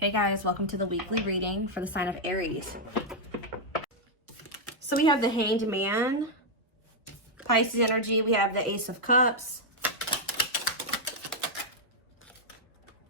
Hey guys, welcome to the weekly reading for the sign of Aries. So we have the Hanged Man, Pisces energy. We have the Ace of Cups.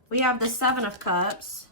We have the Seven of Cups.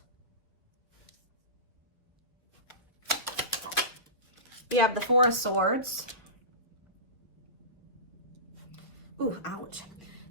We have the Four of Swords. Ooh, ouch.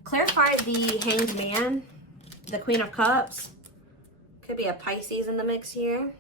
Clarify the Hanged Man, the Queen of Cups. Could be a Pisces in the mix here.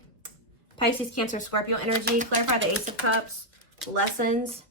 Pisces, Cancer, Scorpio energy. Clarify the Ace of Cups. Lessons.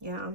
Yeah.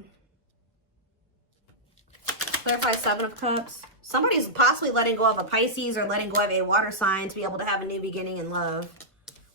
Clarify Seven of Cups. Somebody's possibly letting go of a Pisces or letting go of a water sign to be able to have a new beginning in love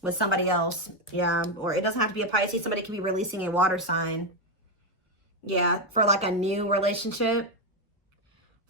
with somebody else. Yeah. Or it doesn't have to be a Pisces. Somebody could be releasing a water sign. Yeah. For like a new relationship.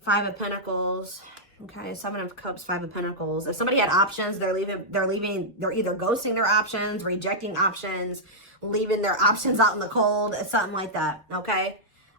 Five of Pentacles. Okay, Seven of Cups, Five of Pentacles. If somebody had options, they're either ghosting their options, rejecting options, leaving their options out in the cold, something like that, okay?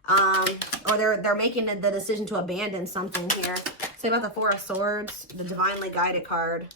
Or they're making the decision to abandon something here. Say about the Four of Swords, the divinely guided card.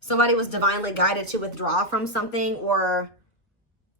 Somebody was divinely guided to withdraw from something or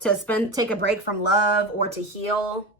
to take a break from love or to heal,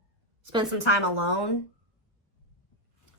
spend some time alone.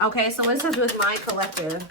Okay, so what does this have to do with my collective?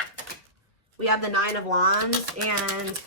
We have the Nine of Wands and,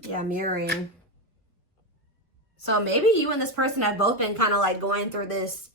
yeah, mirroring. So maybe you and this person have both been kind of like going through this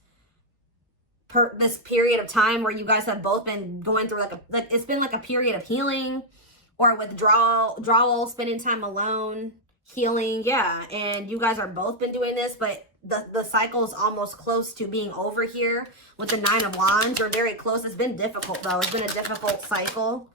period of time where you guys have both been going through like it's been like a period of healing or withdrawal, spending time alone, healing, yeah. And you guys are both been doing this, but the cycle is almost close to being over here with the Nine of Wands. You're very close. It's been difficult, though. It's been a difficult cycle.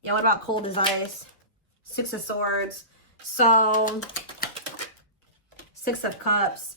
Yeah, what about cold as ice? Six of Swords. So, Six of Cups.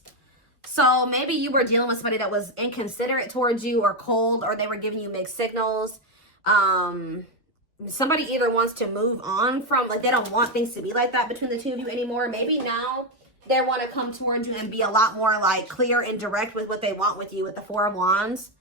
So, maybe you were dealing with somebody that was inconsiderate towards you or cold, or they were giving you mixed signals. Somebody either wants to move on from, like, they don't want things to be like that between the two of you anymore. Maybe now they want to come towards you and be a lot more like clear and direct with what they want with you with the Four of Wands.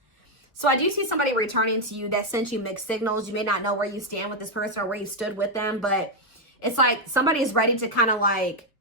So I do see somebody returning to you that sent you mixed signals. You may not know where you stand with this person or where you stood with them, but it's like somebody is ready to kind of like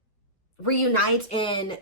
reunite and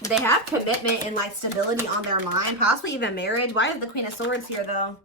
they have commitment and like stability on their mind, possibly even marriage. Why is the Queen of Swords here though?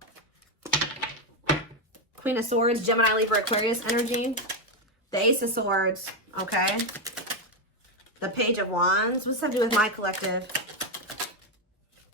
Queen of Swords, Gemini, Libra, Aquarius energy. The Ace of Swords, okay. The Page of Wands. What's that do with my collective?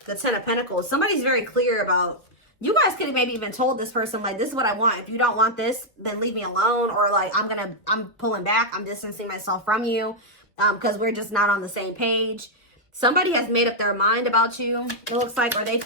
The Ten of Pentacles. Somebody's very clear about, you guys could have maybe even told this person, like, this is what I want. If you don't want this, then leave me alone. Or like, I'm pulling back. I'm distancing myself from you because we're just not on the same page. Somebody has made up their mind about you, it looks like, or they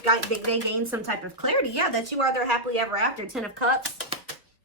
gained some type of clarity. Yeah, that you are their happily ever after. Ten of Cups.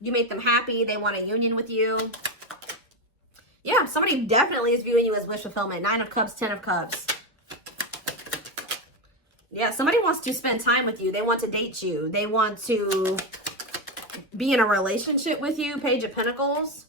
You make them happy. They want a union with you. Yeah, somebody definitely is viewing you as wish fulfillment. Nine of Cups, Ten of Cups. Yeah, somebody wants to spend time with you. They want to date you. They want to be in a relationship with you. Page of Pentacles.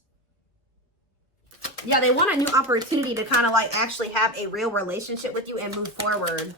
Yeah, they want a new opportunity to kind of like actually have a real relationship with you and move forward.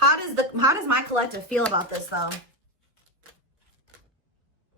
How does my collective feel about this though?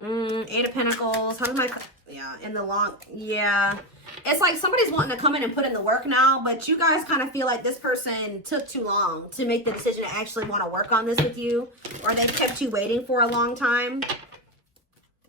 Eight of Pentacles. How does my, yeah, in the long, yeah. It's like somebody's wanting to come in and put in the work now, but you guys kind of feel like this person took too long to make the decision to actually want to work on this with you, or they kept you waiting for a long time.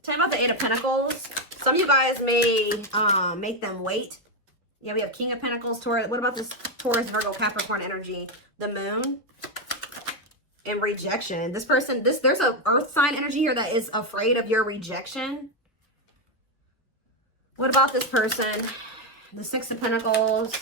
Tell me about the Eight of Pentacles. Some of you guys may make them wait. Yeah, we have King of Pentacles, Taurus. What about this Taurus, Virgo, Capricorn energy? The Moon. And rejection. This person, there's a earth sign energy here that is afraid of your rejection. What about this person? The Six of Pentacles,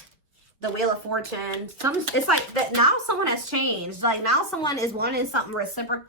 the Wheel of Fortune. It's like that now someone has changed. Like now someone is wanting something reciprocal.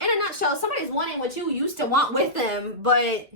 In a nutshell, somebody's wanting what you used to want with them, but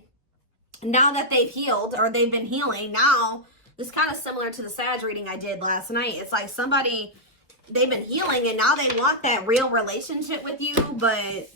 now that they've healed or they've been healing, now it's kind of similar to the Sag reading I did last night. It's like somebody, they've been healing and now they want that real relationship with you, but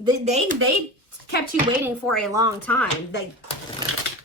they kept you waiting for a long time.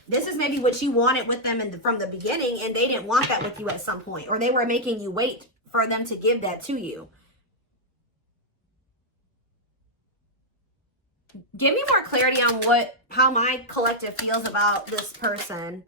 This is maybe what you wanted with them from the beginning, and they didn't want that with you at some point, or they were making you wait for them to give that to you. Give me more clarity on how my collective feels about this person.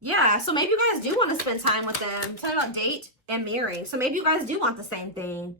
Yeah, so maybe you guys do want to spend time with them. Talking about date and mirroring. So maybe you guys do want the same thing.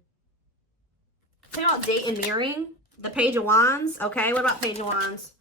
Talking about date and mirroring. The Page of Wands. Okay, what about Page of Wands?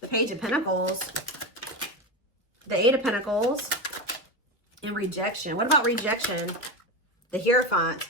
The Page of Pentacles. The Eight of Pentacles. And rejection. What about rejection? The Hierophant.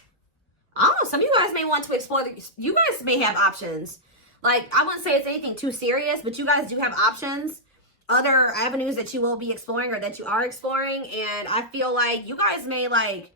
I don't know. Some of you guys may want to explore. You guys may have options. Like, I wouldn't say it's anything too serious, but you guys do have options. Other avenues that you will be exploring or that you are exploring. And I feel like you guys may, like,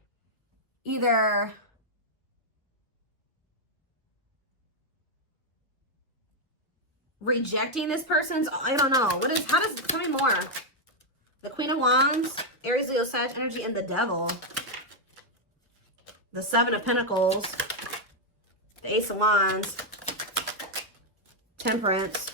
either rejecting this person's, I don't know. How does, tell me more. The Queen of Wands, Aries, Leo, Sag energy, and the Devil. The Seven of Pentacles, the Ace of Wands, Temperance,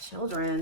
children,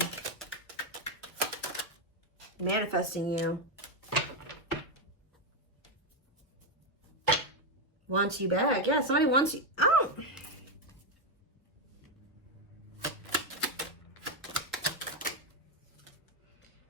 manifesting you, wants you back. Yeah, somebody wants you. I don't.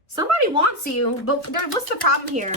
Somebody wants you, but what's the problem here?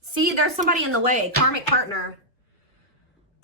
See, there's somebody in the way. Karmic partner.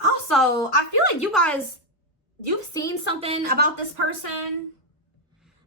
Also, I feel like you guys, you've seen something about this person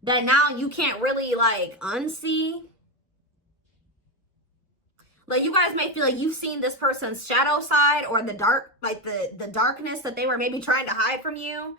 that now you can't really, like, unsee. Like, you guys may feel like you've seen this person's shadow side or the dark, like the darkness that they were maybe trying to hide from you.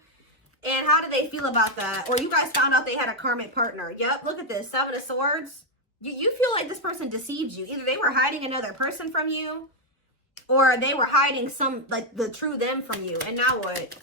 And how do they feel about that? Or you guys found out they had a karmic partner. Yep, look at this. Seven of Swords. You feel like this person deceived you. Either they were hiding another person from you, or they were hiding some, like, the true them from you. And now what?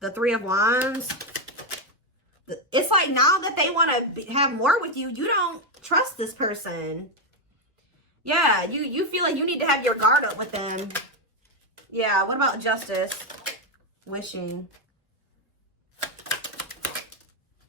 The Three of Wands. It's like now that they want to have more with you, you don't trust this person. Yeah, you feel like you need to have your guard up with them. Yeah, what about Justice? Wishing.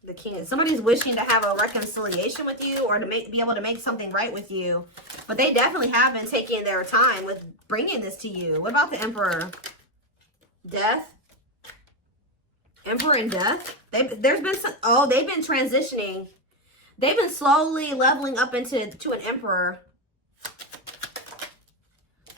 The King. Somebody's wishing to have a reconciliation with you or to be able to make something right with you. But they definitely have been taking their time with bringing this to you. What about the Emperor? Death. Emperor and Death. There's been some, oh, they've been transitioning. They've been slowly leveling up to an Emperor.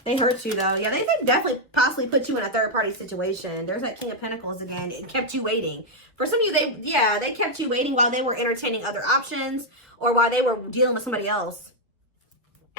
They hurt you, though. Yeah, they definitely possibly put you in a third-party situation. There's that King of Pentacles again. It kept you waiting. For some of you, they kept you waiting while they were entertaining other options or while they were dealing with somebody else.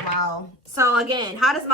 Wow. So, again, how does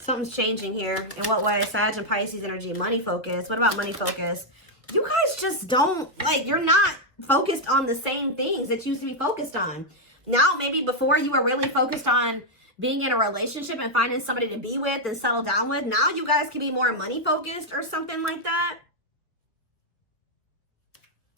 something's changing here. In what way? Sag and Pisces energy. Money focus. What about money focus? You guys just don't, like, you're not focused on the same things that you used to be focused on. Now, maybe before you were really focused on being in a relationship and finding somebody to be with and settle down with. Now you guys can be more money focused or something like that.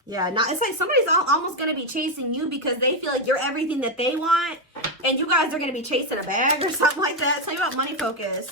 Yeah, now it's like somebody's almost going to be chasing you because they feel like you're everything that they want. And you guys are going to be chasing a bag or something like that. Tell you about money focus.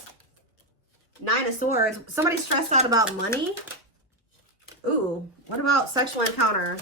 Nine of Swords. Somebody's stressed out about money. Ooh, what about sexual encounter?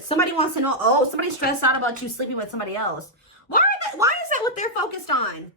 Somebody wants to know, oh, somebody's stressed out about you sleeping with somebody else. Why is that what they're focused on?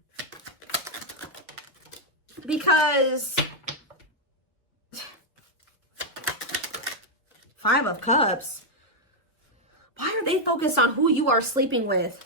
Because Five of Cups. Why are they focused on who you are sleeping with?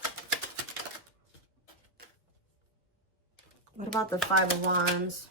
What about the Five of Wands?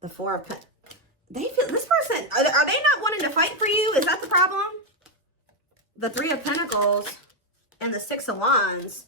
The Four of Pentacles. They feel this person, are they not wanting to fight for you? Is that the problem? The Three of Pentacles and the Six of Wands.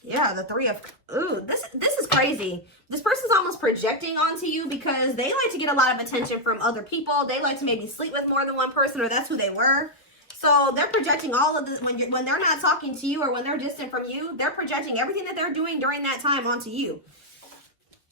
Yeah, the Three of... Ooh, this is crazy. This person's almost projecting onto you because they like to get a lot of attention from other people. They like to maybe sleep with more than one person, or that's who they were. So they're projecting all of this when they're not talking to you or when they're distant from you. They're projecting everything that they're doing during that time onto you.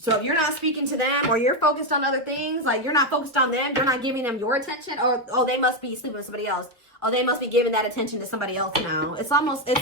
So if you're not speaking to them or you're focused on other things, like you're not focused on them, you're not giving them your attention, or, oh, they must be sleeping with somebody else. Oh, they must be giving that attention to somebody else now. It's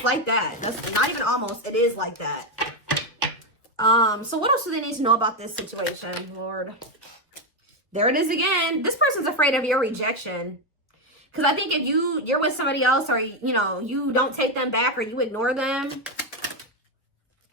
like that. That's not even almost, it is like that. So what else do they need to know about this situation, Lord? There it is again. This person's afraid of your rejection. Because I think if you're with somebody else or, you know, you don't take them back or you ignore them,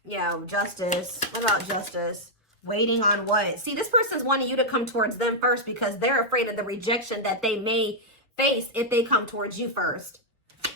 Yeah, justice. What about justice? Waiting on what? See, this person's wanting you to come towards them first because they're afraid of the rejection that they may face if they come towards you first.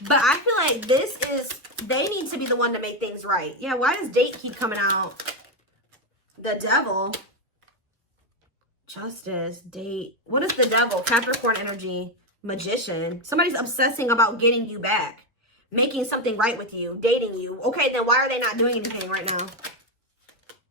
But I feel like this is, they need to be the one to make things right. Yeah, why does date keep coming out? The devil. Justice, date. What is the devil? Capricorn energy. Magician. Somebody's obsessing about getting you back. Making something right with you. Dating you. Okay, then why are they not doing anything right now?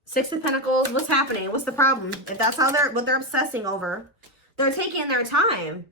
Six of Pentacles. What's happening? What's the problem? If that's how what they're obsessing over. They're taking their time.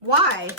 Why?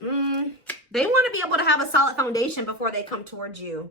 They want to be able to have a solid foundation before they come towards you.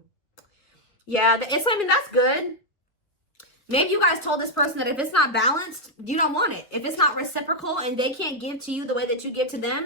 Yeah, I mean, that's good. Maybe you guys told this person that if it's not balanced, you don't want it. If it's not reciprocal and they can't give to you the way that you give to them,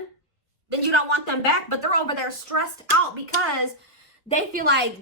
then you don't want them back. But they're over there stressed out because they feel like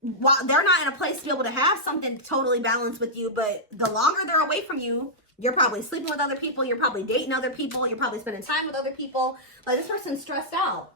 while they're not in a place to be able to have something totally balanced with you, but the longer they're away from you, you're probably sleeping with other people, you're probably dating other people, you're probably spending time with other people. Like, this person's stressed out.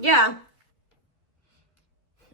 Yeah.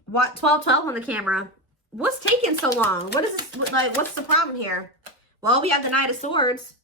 What? 12-12 on the camera. What's taking so long? What is this, like, what's the problem here? Well, we have the Knight of Swords.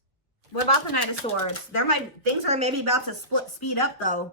What about the Knight of Swords? Things are maybe about to speed up, though.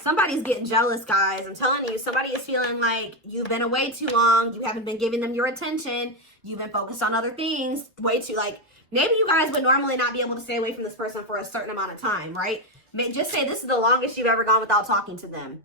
Somebody's getting jealous, guys. I'm telling you, somebody is feeling like you've been away too long. You haven't been giving them your attention. You've been focused on other things way too, like, maybe you guys would normally not be able to stay away from this person for a certain amount of time, right? Just say this is the longest you've ever gone without talking to them.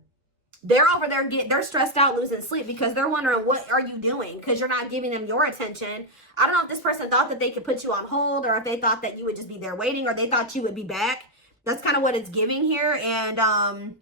They're over there, they're stressed out, losing sleep because they're wondering, what are you doing? Because you're not giving them your attention. I don't know if this person thought that they could put you on hold, or if they thought that you would just be there waiting, or they thought you would be back. That's kind of what it's giving here. And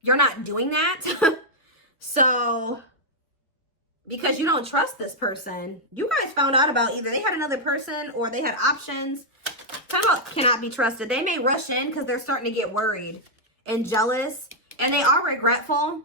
you're not doing that. So, because you don't trust this person, you guys found out about either they had another person or they had options. Talk about cannot be trusted. They may rush in because they're starting to get worried and jealous. And they are regretful.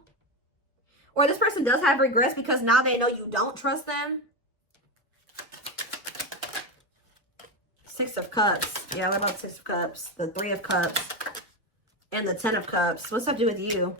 Or this person does have regrets because now they know you don't trust them. Six of Cups. Yeah, what about the Six of Cups? The Three of Cups. And the Ten of Cups. What's that to do with you?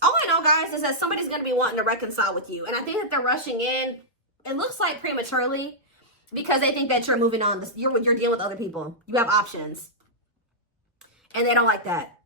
All I know, guys, is that somebody's going to be wanting to reconcile with you. And I think that they're rushing in. It looks like prematurely. Because they think that you're moving on. You're dealing with other people. You have options. And they don't like that.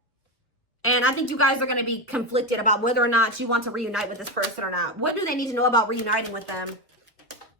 And I think you guys are going to be conflicted about whether or not you want to reunite with this person or not. What do they need to know about reuniting with them?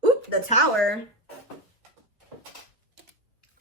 Oop, the Tower.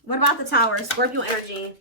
What about the Tower? Scorpio energy.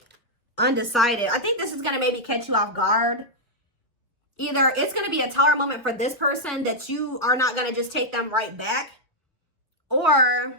Undecided. I think this is going to maybe catch you off guard. Either it's going to be a Tower moment for this person that you are not going to just take them right back. Or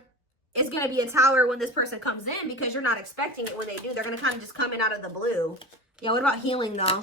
it's going to be a Tower when this person comes in because you're not expecting it when they do. They're going to kind of just come in out of the blue. Yeah, what about healing, though?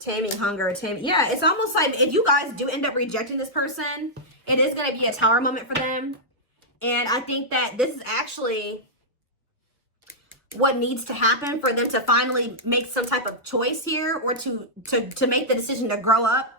Taming hunger. Yeah, it's almost like if you guys do end up rejecting this person, it is going to be a Tower moment for them. And I think that this is actually what needs to happen for them to finally make some type of choice here, or to make the decision to grow up.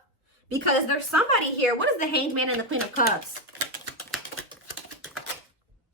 Because there's somebody here. What is the Hanged Man and the Queen of Cups?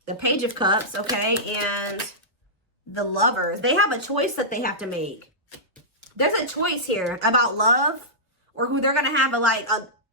The Page of Cups, okay, and the Lovers. They have a choice that they have to make. There's a choice here about love, or who they're gonna have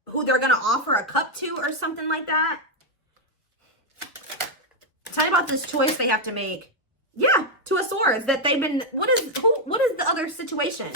who they're gonna offer a cup to, or something like that. Tell me about this choice they have to make. Yeah, Two of Swords. That they've been. What is the other situation?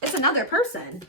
It's another person.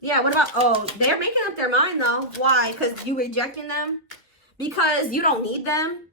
Yeah. What about? Oh, they're making up their mind though. Why? Because you rejecting them? Because you don't need them.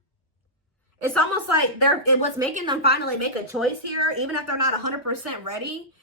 It's almost like what's making them finally make a choice here, even if they're not 100% ready,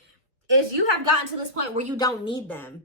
is you have gotten to this point where you don't need them.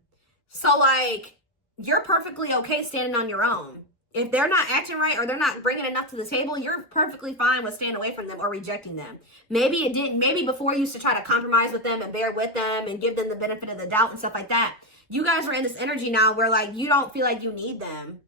So, like, you're perfectly okay standing on your own. If they're not acting right or they're not bringing enough to the table, you're perfectly fine with staying away from them or rejecting them. Maybe it didn't. Maybe before you used to try to compromise with them and bear with them and give them the benefit of the doubt and stuff like that. You guys are in this energy now where, like, you don't feel like you need them.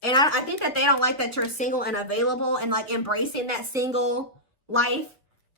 And I think that they don't like that you're single and available and, like, embracing that single life,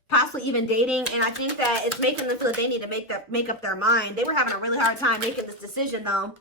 possibly even dating. And I think that it's making them feel that they need to make up their mind. They were having a really hard time making this decision, though.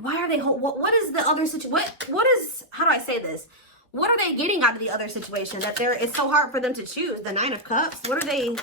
Why are they, what is the other situation? What is, how do I say this? What are they getting out of the other situation? That it's so hard for them to choose. The Nine of Cups. What are they,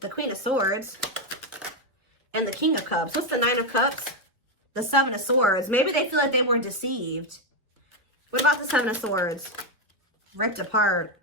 the Queen of Swords, and the King of Cups. What's the Nine of Cups? The Seven of Swords. Maybe they feel like they were deceived. What about the Seven of Swords? Ripped apart.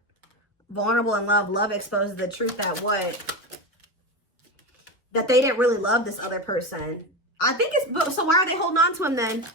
Vulnerable in love. Love exposes the truth that what? That they didn't really love this other person. I think it's... So why are they holding on to him then?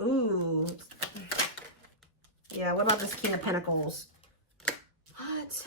Ooh. Yeah, what about this King of Pentacles? What?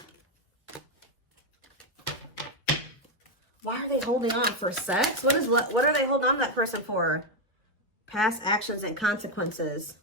Why are they holding on? For sex? What are they holding on to that person for? Past actions and consequences.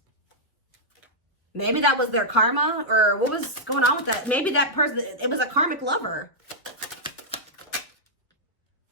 Maybe that was their karma, or what was going on with that? Maybe that person, it was a karmic lover.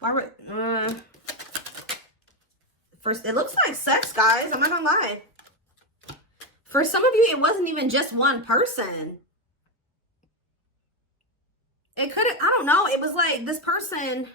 Why were, first, it looks like sex, guys. I'm not gonna lie. For some of you, it wasn't even just one person. It could have, I don't know. It was like this person,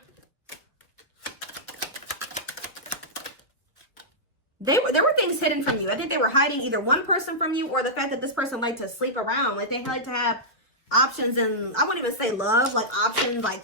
there were things hidden from you. I think they were hiding either one person from you or the fact that this person liked to sleep around. Like they like to have options, and I wouldn't even say love, like options, like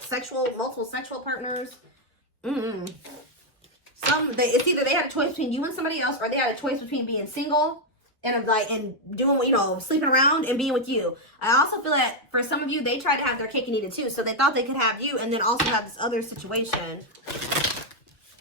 multiple sexual partners. It's either they had a choice between you and somebody else, or they had a choice between being single and doing, you know, sleeping around and being with you. I also feel that for some of you, they tried to have their cake and eat it too. So they thought they could have you and then also have this other situation.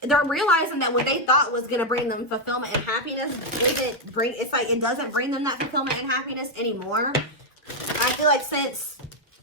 They're realizing that what they thought was going to bring them fulfillment and happiness it doesn't bring them that fulfillment and happiness anymore. I feel like since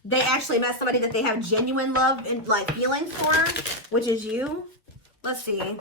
they actually met somebody that they have genuine love and like feelings for, which is you. Let's see.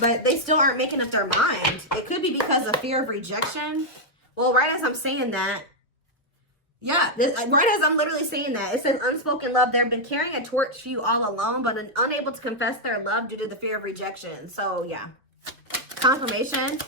But they still aren't making up their mind. It could be because of fear of rejection. Well, right as I'm saying that, yeah, right as I'm literally saying that, it says unspoken love. They've been carrying a torch for you all alone, but unable to confess their love due to the fear of rejection. So, yeah. Confirmation.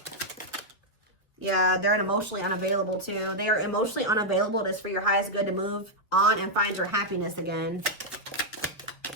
Yeah, they're emotionally unavailable too. They are emotionally unavailable. It's for your highest good to move on and find your happiness again.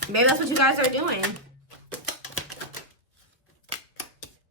Maybe that's what you guys are doing.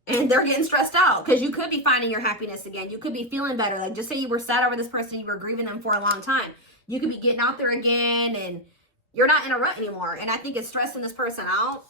And they're getting stressed out because you could be finding your happiness again. You could be feeling better. Like just say you were sad over this person, you were grieving them for a long time. You could be getting out there again and you're not in a rut anymore. And I think it's stressing this person out.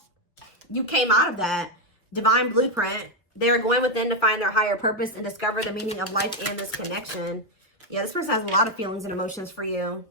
You came out of that divine blueprint. They're going within to find their higher purpose and discover the meaning of life and this connection. Yeah, this person has a lot of feelings and emotions for you.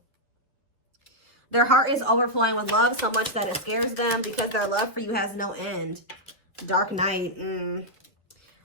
Their heart is overflowing with love so much that it scares them because their love for you has no end. Dark Knight.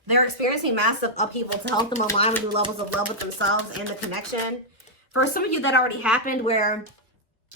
They're experiencing massive upheaval to help them align with new levels of love with themselves and the connection. For some of you, that already happened where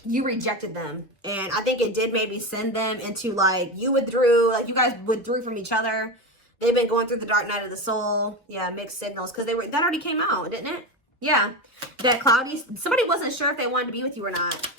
you rejected them. And I think it did maybe send them into like, you withdrew, like you guys withdrew from each other. They've been going through the dark night of the soul. Yeah, mixed signals. Because that already came out, didn't it? Yeah. That cloudy, somebody wasn't sure if they wanted to be with you or not.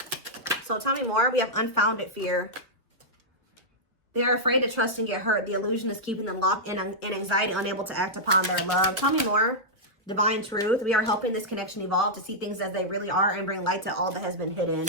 So tell me more. We have unfounded fear. They are afraid to trust and get hurt. The illusion is keeping them locked in anxiety, unable to act upon their love. Tell me more. Divine truth. We are helping this connection evolve to see things as they really are and bring light to all that has been hidden.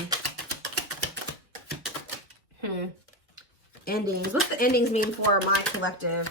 Endings. What's the endings mean for my collective?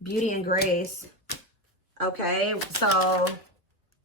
Beauty and grace. Okay, so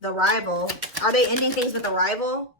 the rival. Are they ending things with a rival?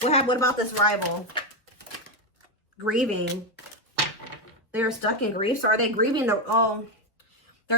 What about this rival? Grieving. They're stuck in grief. So are they grieving their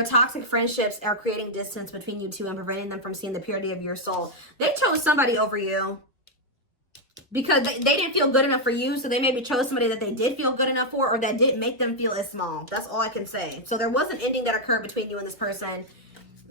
toxic friendships are creating distance between you two and preventing them from seeing the purity of your soul. They chose somebody over you because they didn't feel good enough for you. So they maybe chose somebody that they did feel good enough for, or that didn't make them feel as small. That's all I can say. So there was an ending that occurred between you and this person.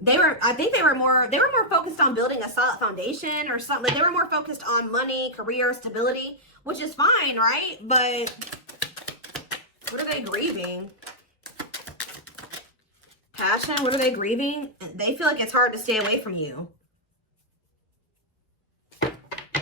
I think they were more focused on building a solid foundation or something. Like they were more focused on money, career, stability, which is fine, right? But what are they grieving? Passion, what are they grieving? They feel like it's hard to stay away from you.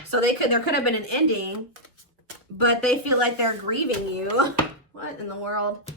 So there could have been an ending, but they feel like they're grieving you. What in the world?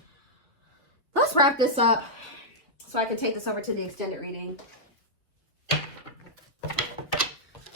Let's wrap this up so I can take this over to the extended reading.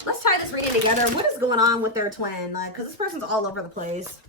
Let's tie this reading together. What is going on with their twin? Like, because this person's all over the place.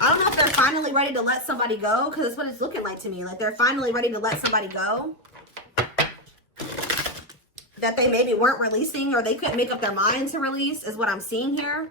I don't know if they're finally ready to let somebody go, because that's what it's looking like to me. Like they're finally ready to let somebody go. that they maybe weren't releasing or they couldn't make up their mind to release is what I'm seeing here.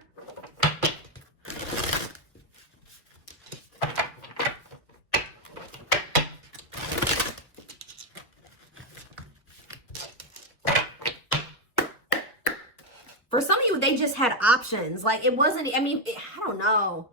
For some of you, they just had options. Like, it wasn't, I mean, I don't know.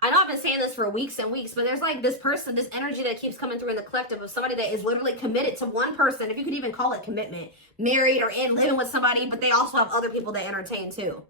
I know I've been saying this for weeks and weeks, but there's like this person, this energy that keeps coming through in the collective of somebody that is literally committed to one person, if you could even call it commitment, married or in living with somebody, but they also have other people they entertain too.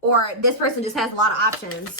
Or this person just has a lot of options.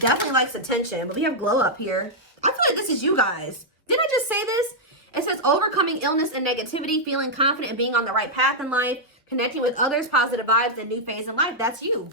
Definitely likes attention, but we have glow up here. I feel like this is you guys. Didn't I just say this? It says overcoming illness and negativity, feeling confident and being on the right path in life, connecting with others, positive vibes, and new phase in life. That's you.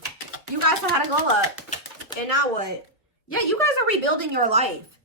You guys have had a glow up. And now what? Yeah, you guys are rebuilding your life.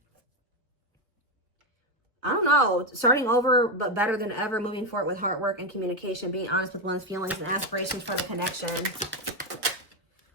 I don't know. Starting over, but better than ever. Moving forward with hard work and communication. Being honest with one's feelings and aspirations for the connection.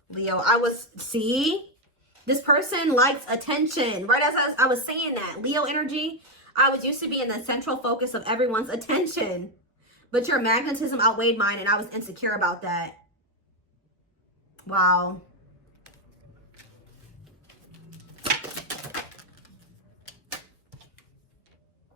Leo, see? This person likes attention. Right as I was saying that. Leo energy, I was used to be in the central focus of everyone's attention. But your magnetism outweighed mine, and I was insecure about that. Wow.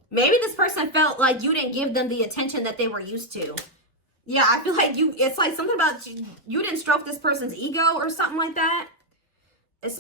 Maybe this person felt like you didn't give them the attention that they were used to. Yeah, I feel like it's like something about you didn't stroke this person's ego or something like that.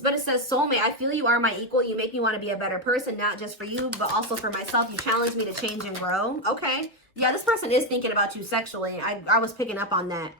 But it says, soulmate, I feel you are my equal. You make me want to be a better person, not just for you, but also for myself. You challenge me to change and grow. Okay. Yeah, this person is thinking about you sexually. I was picking up on that.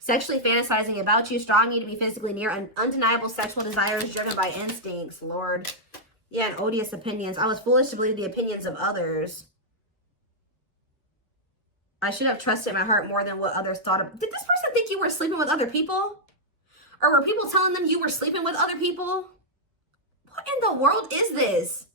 Sexually fantasizing about you, strong need to be physically near, undeniable sexual desires driven by instincts. Lord. Yeah, and odious opinions. I was foolish to believe the opinions of others. I should have trusted my heart more than what others thought of. Did this person think you were sleeping with other people? Or were people telling them you were sleeping with other people? What in the world is this?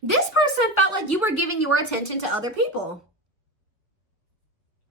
This person felt like you were giving your attention to other people.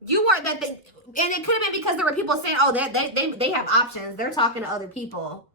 You weren't and it could have been because there were people saying, oh, they have options. They're talking to other people.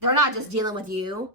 They're not just dealing with you.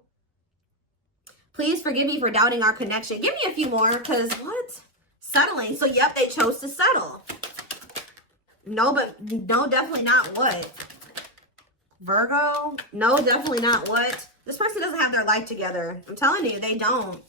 Please forgive me for doubting our connection. Give me a few more, because what? Settling. So, yep, they chose to settle. No, but no, definitely not what? Virgo? No, definitely not what? This person doesn't have their life together. I'm telling you, they don't.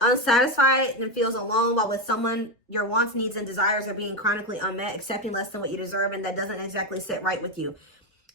Unsatisfied and feels alone while with someone your wants, needs, and desires are being chronically unmet, accepting less than what you deserve, and that doesn't exactly sit right with you.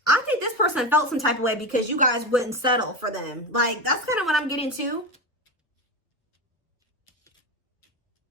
I think this person felt some type of way because you guys wouldn't settle for them. Like, that's kind of what I'm getting to.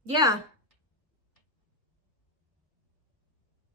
Yeah.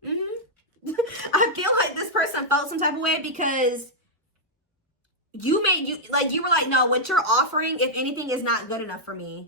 I feel like this person felt some type of way because you were like, no, what you're offering, if anything, is not good enough for me.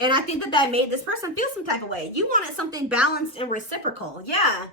And I think that made this person feel some type of way. You wanted something balanced and reciprocal. Yeah.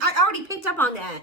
I already picked up on that.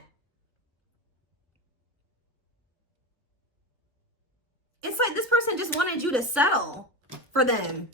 It's like this person just wanted you to settle for them.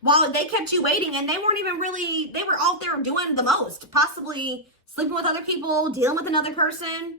While they kept you waiting, and they weren't even really, they were out there doing the most. Possibly sleeping with other people, dealing with another person.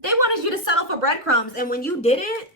They wanted you to settle for breadcrumbs. And when you did it,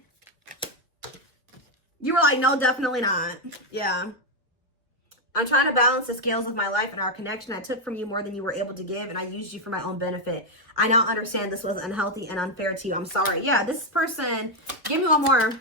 you were like, no, definitely not. Yeah. I'm trying to balance the scales of my life and our connection. I took from you more than you were able to give, and I used you for my own benefit. I now understand this was unhealthy and unfair to you. I'm sorry. Yeah, this person, give me one more.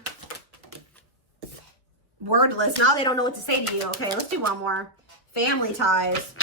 Wordless. Now they don't know what to say to you. Okay, let's do one more. Family ties.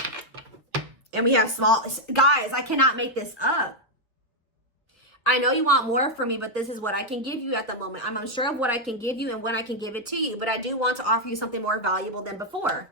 And we have small... Guys, I cannot make this up. I know you want more from me, but this is what I can give you at the moment. I'm unsure of what I can give you and when I can give it to you, but I do want to offer you something more valuable than before.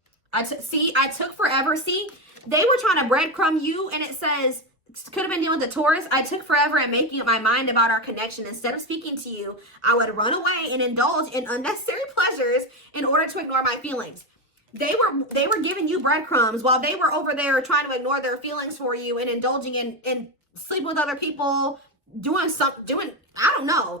I took forever. See, they were trying to breadcrumb you, and it says, could have been dealing with the Taurus. I took forever in making up my mind about our connection. Instead of speaking to you, I would run away and indulge in unnecessary pleasures in order to ignore my feelings. They were giving you breadcrumbs while they were over there trying to ignore their feelings for you and indulging in sleeping with other people, I don't know,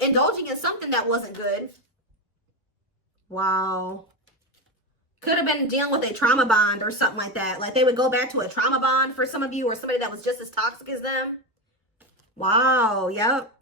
indulging in something that wasn't good. Wow. Could have been dealing with a trauma bond or something like that. Like they would go back to a trauma bond for some of you, or somebody that was just as toxic as them. Wow. Yep.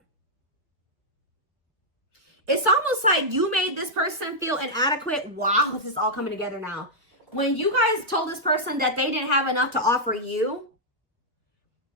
It's almost like you made this person feel inadequate. Wow, this is all coming together now. When you guys told this person that they didn't have enough to offer you,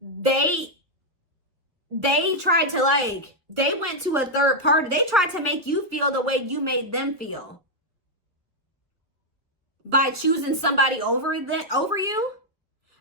they tried to, like, they went to a third party. They tried to make you feel the way you made them feel by choosing somebody over you,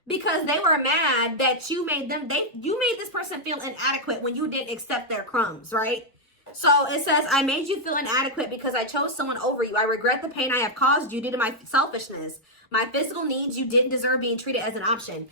because they were mad that you made them, you made this person feel inadequate when you didn't accept their crumbs, right? So it says, I made you feel inadequate because I chose someone over you. I regret the pain I have caused you due to my selfishness. My physical needs, you didn't deserve being treated as an option.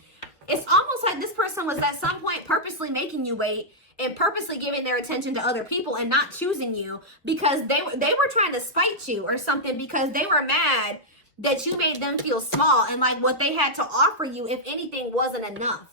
It's almost like this person was at some point purposely making you wait and purposely giving their attention to other people and not choosing you because they were trying to spite you or something, because they were mad that you made them feel small and like what they had to offer you, if anything, wasn't enough.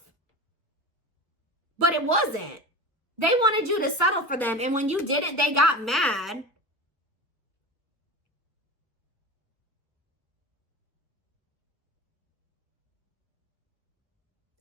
But it wasn't. They wanted you to settle for them, and when you didn't, they got mad.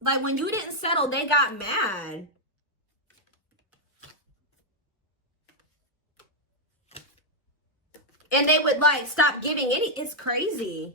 Like, when you didn't settle, they got mad. And they would, like, stop giving any. It's crazy.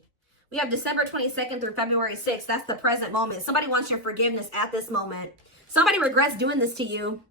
We have December 22nd through February 6th. That's the present moment. Somebody wants your forgiveness at this moment. Somebody regrets doing this to you.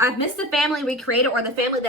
I've missed the family we created, or the family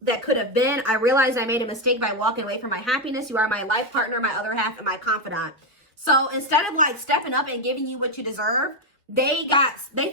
that could have been. I realized I made a mistake by walking away from my happiness. You are my life partner, my other half, and my confidant. So instead of, like, stepping up and giving you what you deserve, they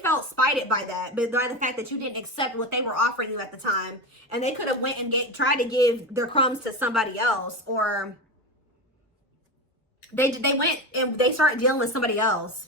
felt spited by that, but by the fact that you didn't accept what they were offering you at the time. And they could have went and tried to give their crumbs to somebody else, or they went and they started dealing with somebody else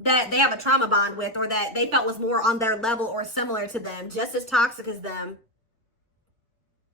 that they have a trauma bond with, or that they felt was more on their level or similar to them, just as toxic as them.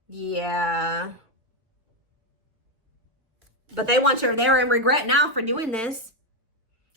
Yeah. But they're in regret now for doing this.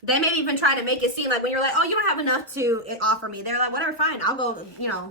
They may even try to make it seem like, when you're like, oh, you don't have enough to offer me, they're like, whatever, fine, I'll go, you know,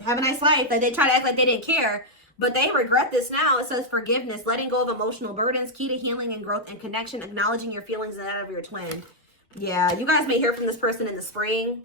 have a nice life. Like, they try to act like they didn't care, but they regret this now. It says forgiveness, letting go of emotional burdens, key to healing and growth and connection, acknowledging your feelings and that of your twin. Yeah, you guys may hear from this person in the spring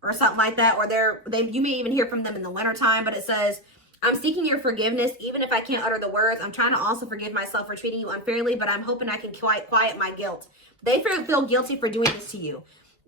or something like that, or you may even hear from them in the wintertime. But it says, I'm seeking your forgiveness, even if I can't utter the words. I'm trying to also forgive myself for treating you unfairly, but I'm hoping I can quiet my guilt. They feel guilty for doing this to you.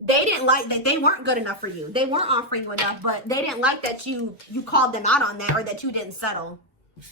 They didn't like that. They weren't good enough for you. They weren't offering you enough, but they didn't like that you called them out on that, or that you didn't settle.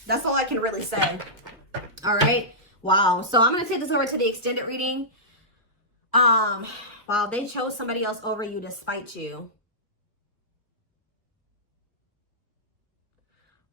That's all I can really say. All right. Wow. So I'm going to take this over to the extended reading. Wow, they chose somebody else over you to spite you.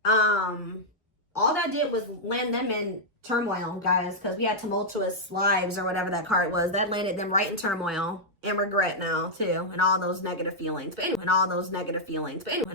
All that did was land them in turmoil, guys, because we had tumultuous lives, or whatever that card was. That landed them right in turmoil and regret now too, and all those negative feelings. But anyway,